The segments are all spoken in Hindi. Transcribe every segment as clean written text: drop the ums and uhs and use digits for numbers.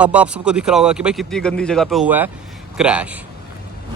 अब आप सबको दिख रहा होगा कि भाई कितनी गंदी जगह पे हुआ है क्रैश।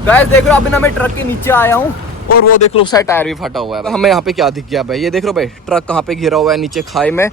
गाइस देख रहे हो, अभी ना मैं ट्रक के नीचे आया हूँ और वो देख लो उस साइड टायर भी फटा हुआ है। हमें यहाँ पे क्या दिख गया भाई, ये देख लो भाई ट्रक कहाँ पे गिरा हुआ है नीचे खाई में।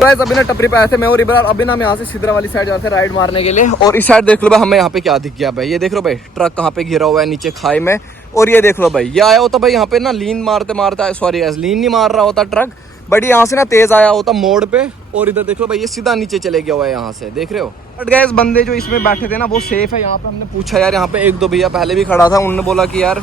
गाइस अभी ना टपरी पे आए थे मैं और इब्रार, अभी ना हम यहाँ से सिद्रा वाली साइड जाते हैं राइड मारने के लिए। और इस साइड देख लो भाई हमें यहाँ पे क्या दिख गया भाई, ये देख लो भाई ट्रक कहाँ पे गिरा हुआ है नीचे खाई में। और ये देख लो भाई ये आया होता भाई यहाँ पे ना लीन मारते मारते, सॉरी लीन नहीं मार रहा होता ट्रक, बट यहाँ से ना तेज आया होता मोड़ पे। और इधर देख लो भाई ये सीधा नीचे चले गया हुआ है यहाँ से, देख रहे हो। बट गाइस बंदे जो इसमें बैठे थे ना वो सेफ है यहाँ पे। हमने पूछा यार, यहाँ पे एक दो भैया पहले भी खड़ा था, उन्होंने बोला कि यार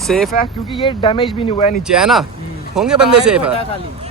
सेफ है क्योंकि ये डैमेज भी नहीं हुआ है नीचे, है ना। होंगे बंदे सेफ है,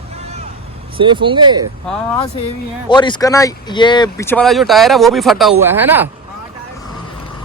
सेफ होंगे। हाँ सेफ ही है। और इसका ना ये पीछे वाला जो टायर है वो भी फटा हुआ है ना।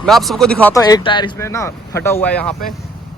मैं आप सबको दिखाता हूँ, एक टायर इसमें ना फटा हुआ है यहाँ पे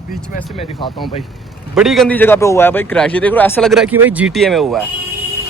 बीच में से, मैं दिखाता हूँ भाई। बड़ी गंदी जगह पे हुआ है भाई क्रैश, ये देख लो ऐसा लग रहा है कि भाई GTA में हुआ है।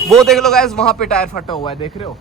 वो देख लो गाइस वहाँ पे टायर फटा हुआ है, देख रहे हो।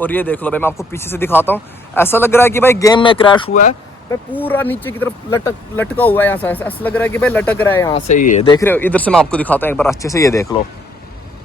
और ये देख लो भाई मैं आपको पीछे से दिखाता हूँ, ऐसा लग रहा है कि भाई गेम में क्रैश हुआ है भाई। पूरा नीचे की तरफ लटका हुआ है यहाँ से, ऐसा लग रहा है कि भाई लटक रहा है यहाँ से। ये देख रहे हो, इधर से मैं आपको दिखाता हूँ एक बार अच्छे से, ये देख लो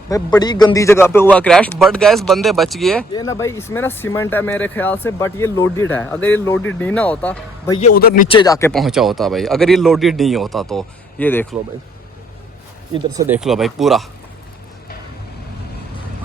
भाई बड़ी गंदी जगह पे हुआ क्रैश। बट गाइस बंदे बच गए। ये ना भाई इसमें ना सीमेंट है मेरे ख्याल से, बट ये लोडेड है। अगर ये लोडेड नहीं ना होता भाई ये उधर नीचे जाके पहुंचा होता भाई, अगर ये लोडेड नहीं होता तो। ये देख लो भाई, इधर से देख लो भाई पूरा,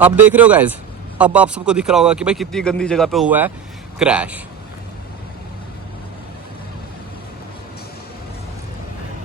अब देख रहे हो गाइस, अब आप सबको दिख रहा होगा कि भाई कितनी गंदी जगह पे हुआ है क्रैश।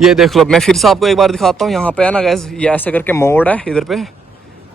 ये देख लो, मैं फिर से आपको एक बार दिखाता हूँ। यहाँ पे है ना गाइस ये ऐसे करके मोड़ है इधर पे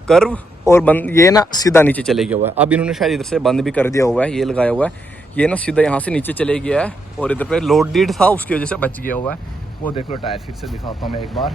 कर्व, और बंद ये ना सीधा नीचे चले गया हुआ है। अब इन्होंने शायद इधर से बंद भी कर दिया हुआ है, ये लगाया हुआ है, ये ना सीधा यहाँ से नीचे चले गया है। और इधर पे लोडेड था उसकी वजह से बच गया हुआ है। वो देख लो टायर, फिर से दिखाता हूँ मैं एक बार।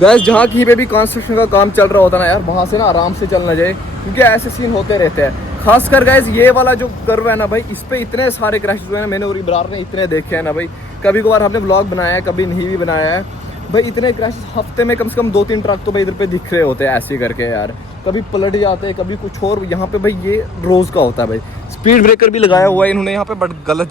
गाइस जहाँ कहीं पे भी कंस्ट्रक्शन का काम चल रहा होता ना यार, वहाँ से ना आराम से चलना चाहिए क्योंकि ऐसे सीन होते रहते हैं। खासकर गाइस ये वाला जो कर्व है ना भाई, इस पे इतने सारे क्रैशेस हुए हैं, मैंने और इब्रार ने इतने देखे हैं ना भाई। कभी कभार हमने व्लॉग बनाया है, कभी नहीं भी बनाया है भाई। इतने क्रैशेस हफ्ते में कम से कम 2-3 ट्रक तो भाई इधर पे दिख रहे होते हैं ऐसे करके यार। कभी पलट जाते हैं, कभी कुछ और। यहाँ पे भाई ये रोज का होता है भाई। स्पीड ब्रेकर भी लगाया हुआ है इन्होंने यहाँ पे, बट गलत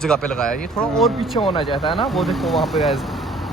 जगह पे लगाया है। ये थोड़ा और पीछे होना चाहता है ना, वो देखो वहाँ पे गाइस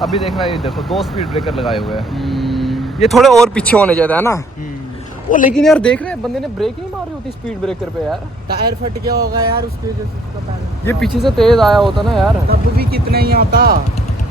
अभी देखना, ये देखो 2 स्पीड ब्रेकर लगाए हुए हैं, ये थोड़े और पीछे होने चाहता है ना। वो लेकिन यार देख रहे हैं बंदे ने ब्रेक नहीं मारी होती स्पीड ब्रेकर पे यार, टायर फट गया होगा यार उस पे, ये पीछे से तेज आया होता ना यार, तब भी कितना ही आता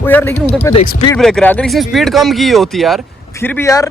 वो यार। लेकिन उधर पे देख स्पीड ब्रेकर है, अगर इसने स्पीड कम की होती यार फिर भी यार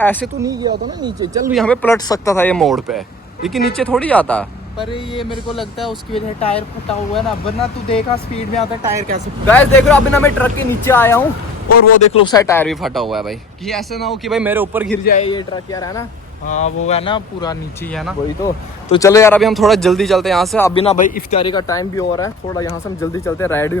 ऐसे तो नहीं गया होता ना नीचे। चल यहाँ पे पलट सकता था ये मोड़ पे, लेकिन नीचे थोड़ी जाता। पर ये मेरे को लगता है उसकी वजह से टायर फटा हुआ है ना, वरना तू देखा स्पीड में आता टायर कैसे। गाइस देख रहे हो, अभी ना मैं ट्रक के नीचे आया हूँ और वो देख लो उस साइड टायर भी फटा हुआ है भाई, कि ऐसा ना हो कि भाई मेरे ऊपर गिर जाए ये ट्रक यार, है ना। हाँ वो है ना पूरा नीचे ही है ना, वही तो चलो यार अभी हम थोड़ा जल्दी चलते हैं यहाँ से। अभी ना भाई इफ्तारी का टाइम भी हो रहा है, थोड़ा यहाँ से हम जल्दी चलते हैं, राइड भी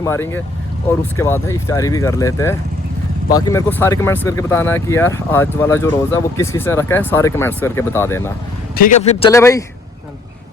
मारेंगे और उसके बाद है इफ्तारी भी कर लेते हैं। बाकी मेरे को सारे कमेंट्स करके बताना है कि यार आज वाला जो रोज़ा है वो किस किस ने रखा है, सारे कमेंट्स करके बता देना। ठीक है फिर चले भाई,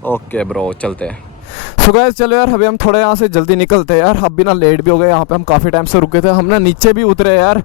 ओके ब्रो चलते हैं। सो गाइस चलो यार अभी हम थोड़ा यहाँ से जल्दी निकलते हैं यार। अभी ना लेट भी हो गए, यहाँ पे हम काफ़ी टाइम से रुके थे। हम ना नीचे भी उतरे यार,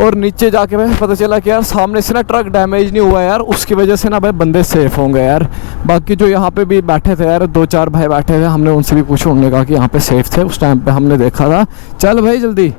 और नीचे जाके भाई पता चला कि यार सामने से ना ट्रक डैमेज नहीं हुआ यार, उसकी वजह से ना भाई बंदे सेफ होंगे यार। बाकी जो यहाँ पे भी बैठे थे यार 2-4 भाई बैठे थे, हमने उनसे भी पूछा, उन्होंने कहा कि यहाँ पे सेफ थे, उस टाइम पे हमने देखा था। चल भाई जल्दी,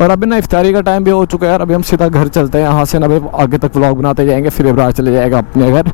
और अभी ना इफ्तारी का टाइम भी हो चुका है यार। अभी हम सीधा घर चलते हैं यहाँ से ना भाई, आगे तक व्लॉग बनाते जाएंगे। फिर इब्रार चले जाएगा अपने घर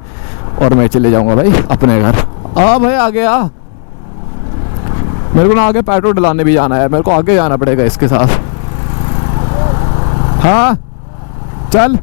और मैं चले जाऊँगा भाई अपने घर। भाई आगे आ, मेरे को ना आगे पेट्रोल डलाने भी जाना है, मेरे को आगे जाना पड़ेगा इसके साथ। हाँ चल,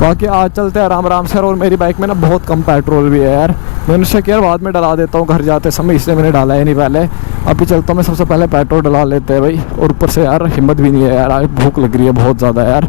बाकी आज चलते हैं आराम आराम से। और मेरी बाइक में ना बहुत कम पेट्रोल भी है यार, मैंने सोचा यार बाद में डला देता हूँ घर जाते समय, इसलिए मैंने डाला ही नहीं पहले। अभी चलता हूँ मैं, सबसे पहले पेट्रोल डला लेते हैं भाई। और ऊपर से यार हिम्मत भी नहीं है यार, आज भूख लग रही है बहुत ज़्यादा यार।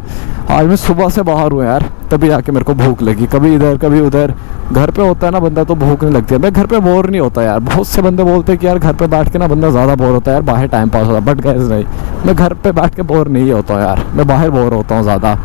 आज मैं सुबह से बाहर हूँ यार, तभी आके मेरे को भूख लगी, कभी इधर कभी उधर। घर पे होता है ना बंदा तो भूख नहीं लगती है। मैं घर पे बोर नहीं होता यार, बहुत से बंदे बोलते हैं कि यार घर पे बैठ के ना बंदा ज़्यादा बोर होता है यार, बाहर टाइम पास होता है। बट गाइस नहीं, मैं घर पे बैठ के बोर नहीं होता हूँ यार, मैं बाहर बोर होता हूँ ज़्यादा।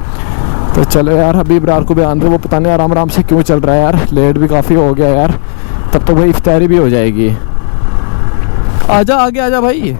तो चलो यार अभी इब्रार को भी आंदे, वो पता नहीं आराम आराम से क्यों चल रहा है यार, लेट भी काफ़ी हो गया यार, तब तो भाई इफ्तारी भी हो जाएगी। आजा आगे आजा भाई,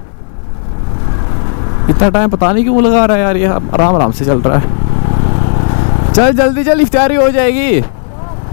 इतना टाइम पता नहीं क्यों लगा रहा है यार, ये आराम आराम से चल रहा है। चल जल्दी चल, इफ्तारी हो जाएगी,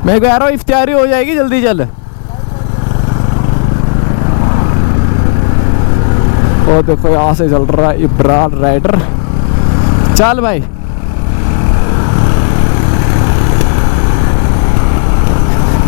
मैं कह रहा हूँ इफ्तारी हो जाएगी, जल्दी चल। और देखो यहाँ से चल रहा है इब्रार राइडर, चल भाई।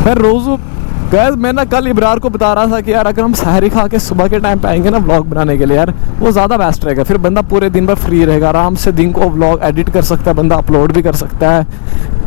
मैं रोज़ गैस मैं ना कल इब्रार को बता रहा था कि यार अगर हम सहरी खा के सुबह के टाइम पे आएंगे ना व्लॉग बनाने के लिए यार, वो ज़्यादा बेस्ट रहेगा। फिर बंदा पूरे दिन भर फ्री रहेगा, आराम से दिन को व्लॉग एडिट कर सकता है, बंदा अपलोड भी कर सकता है।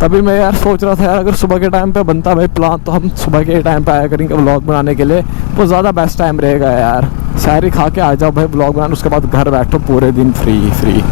तभी मैं यार सोच रहा था यार अगर सुबह के टाइम पे बनता भाई प्लान तो हम सुबह के टाइम पे आया करेंगे व्लॉग बनाने के लिए, वो ज़्यादा बेस्ट टाइम रहेगा यार। सहरी खा के आ जाओ भाई व्लॉग बनाने, उसके बाद घर बैठो पूरे दिन फ्री।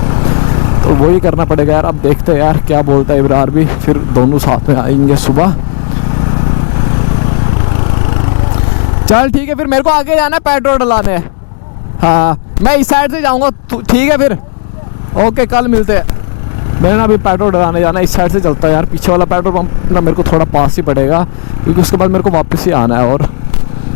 तो वही करना पड़ेगा यार। अब देखते हैं यार क्या बोलता है इब्रार भी, फिर दोनों साथ में आएंगे सुबह। चल ठीक है, फिर मेरे को आगे जाना है पेट्रोल डलाने। हाँ मैं इस साइड से जाऊंगा, ठीक है फिर ओके कल मिलते हैं। मैंने ना अभी पेट्रोल डलाने जाना है, इस साइड से चलता है यार। पीछे वाला पेट्रोल पंप ना मेरे को थोड़ा पास ही पड़ेगा, क्योंकि उसके बाद मेरे को वापस ही आना है, और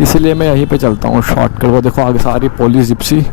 इसीलिए मैं यहीं पे चलता हूँ शॉर्टकट। वो देखो आगे सारी पुलिस जिप्सी।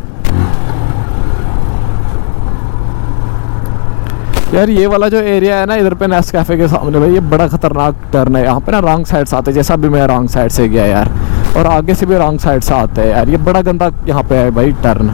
यार ये वाला जो एरिया है ना इधर पे नेस्कैफे के सामने भाई, ये बड़ा खतरनाक टर्न है। यहाँ पे ना रॉन्ग साइड से आते हैं, जैसा भी मैं रॉन्ग साइड से गया यार, और आगे से भी रॉन्ग साइड से आते हैं यार। ये बड़ा गंदा यहाँ पे है भाई टर्न।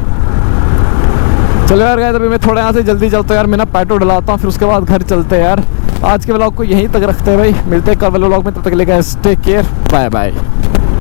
चलो यार गए, अभी मैं थोड़ा यहाँ से जल्दी चलता हूँ यार, मैं ना पेट्रोल डलाता हूँ, फिर उसके बाद घर चलते हैं यार। आज के व्लॉग को यहीं तक रखते हैं भाई, मिलते हैं कल वाले व्लॉग में, तब तक के लिए टेक केयर, बाय बाय।